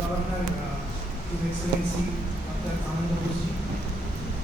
Governor, His Excellency Dr. Ananda Bose,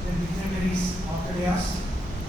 the dignitaries of the dais,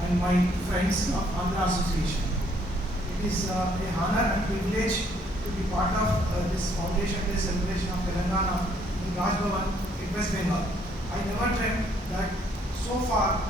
and my friends of Andhra Association. It is a honor and privilege to be part of this Foundation Day celebration of Telangana in Raj Bhavan in West Bengal. I never dreamt that so far,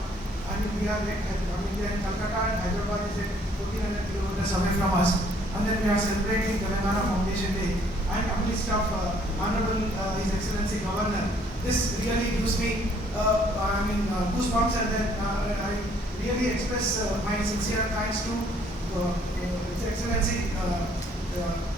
we are in Calcutta and Hyderabad is at 1400 kilometers away from us, and then we are celebrating Telangana Foundation Day. And amidst of Honorable His Excellency Governor, this really gives me goosebumps, and then I really express my sincere thanks to His Excellency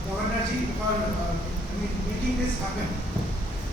Governor Ji for making this happen.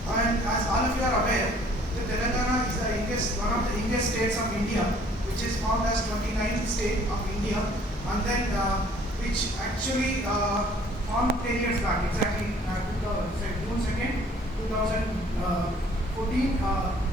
And as all of you are aware, the Telangana is one of the youngest states of India, which is formed as 29th state of India, and then which actually formed 10 years back, exactly June 2nd, 2014,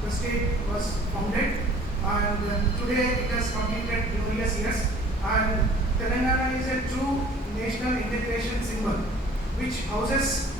the state was founded, and today it has completed numerous years, and Telangana is a true national integration symbol, which houses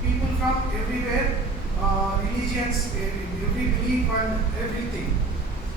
people from everywhere, religions, every belief and everything.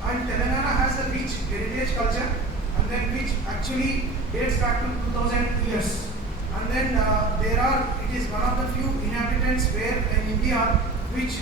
And Telangana has a rich heritage culture, and then which actually dates back to 2000 years. And then it is one of the few inhabitants where in India which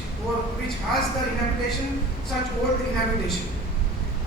has the inhabitation, such old inhabitation.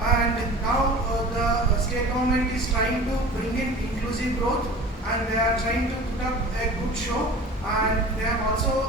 And now the state government is trying to bring in inclusive growth, and they are trying to put up a good show, and they have also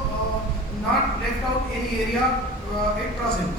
not left out any area at present.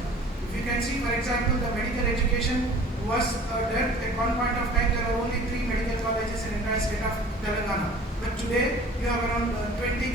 If you can see, for example, the medical education was there at one point of time. There were only 3 medical colleges in the entire state of Telangana, but today you have around 20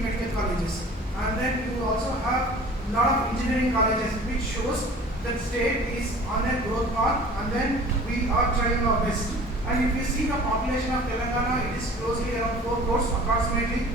medical colleges, and then you also have a lot of engineering colleges, which shows that state is on a growth path, and then we are trying our best. And if you see the population of Telangana, it is closely around 4 crores approximately.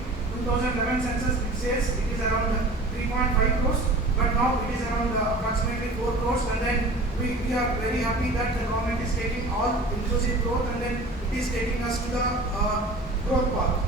2011 census, it says it is around 3.5 crores, but now it is around approximately 4 crores, and then we are very happy that the government is taking all inclusive growth, and then it is taking us to the growth path.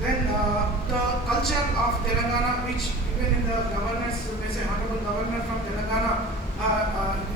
Then the culture of Telangana, which even in the governance, Honorable Governor from Telangana,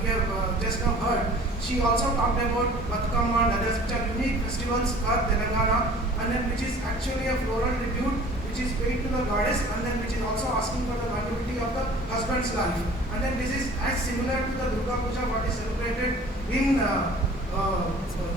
we have just now heard, she also talked about Batukama and others, which are unique festivals for Telangana, and then which is actually a floral tribute which is paid to the goddess, and then which is also asking for the longevity of the husband's life. And then this is as similar to the Durga Puja what is celebrated in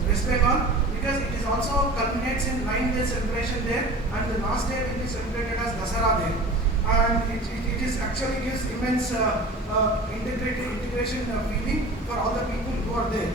West Bengal, because it is also culminates in 9-day celebration there, and the last day will be celebrated as Dasara there. And it is actually gives immense integration feeling for all the people who are there.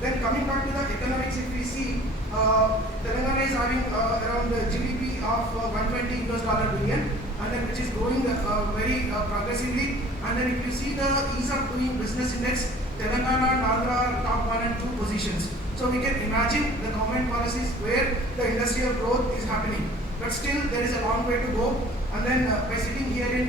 Then coming back to the economics, if we see, Telangana is having around the GDP of $120 billion, and then which is growing very progressively. And then if you see the ease of doing business index, Telangana and Andhra are top 1 and 2 positions. So we can imagine the government policies where the industrial growth is happening. But still there is a long way to go. And then by sitting here in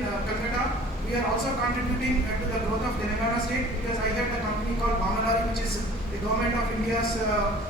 Calcutta, we are also contributing to the growth of Telangana state, because I have a company called Bamalari, which is the government of India's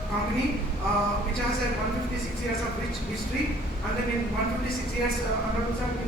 company, which has a 156 years of rich history, and then in 156 years, we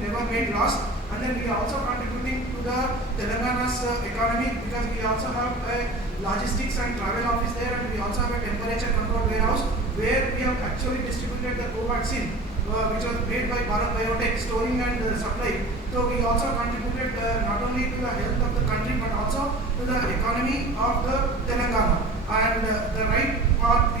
never made loss. And then we are also contributing to the Telangana's economy, because we also have a logistics and travel office there, and we also have a temperature control warehouse where we have actually distributed the Covaxin, which was made by Bharat Biotech, storing and supply. So we also contributed not only to the health of the country, but also to the economy of the Telangana. And the right path,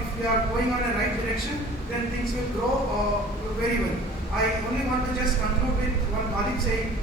if we are going on a right direction, then things will grow very well. I only want to just conclude with one Ghalib saying,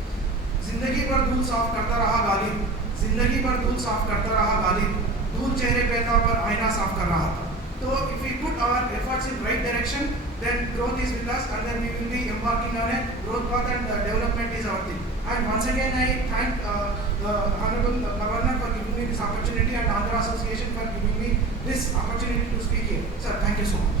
जिंदगी भर धूल साफ करता रहा गालिब, जिंदगी भर धूल साफ करता रहा गालिब, धूल चेहरे पे था पर आईना साफ कर रहा था. So if we put our efforts in right direction, then growth is with us, and then we will be embarking on a growth path, and development is our thing. And once again, I thank the Honorable Governor for giving me this opportunity, and Andhra Association for giving me this opportunity to speak here. Sir, thank you so much.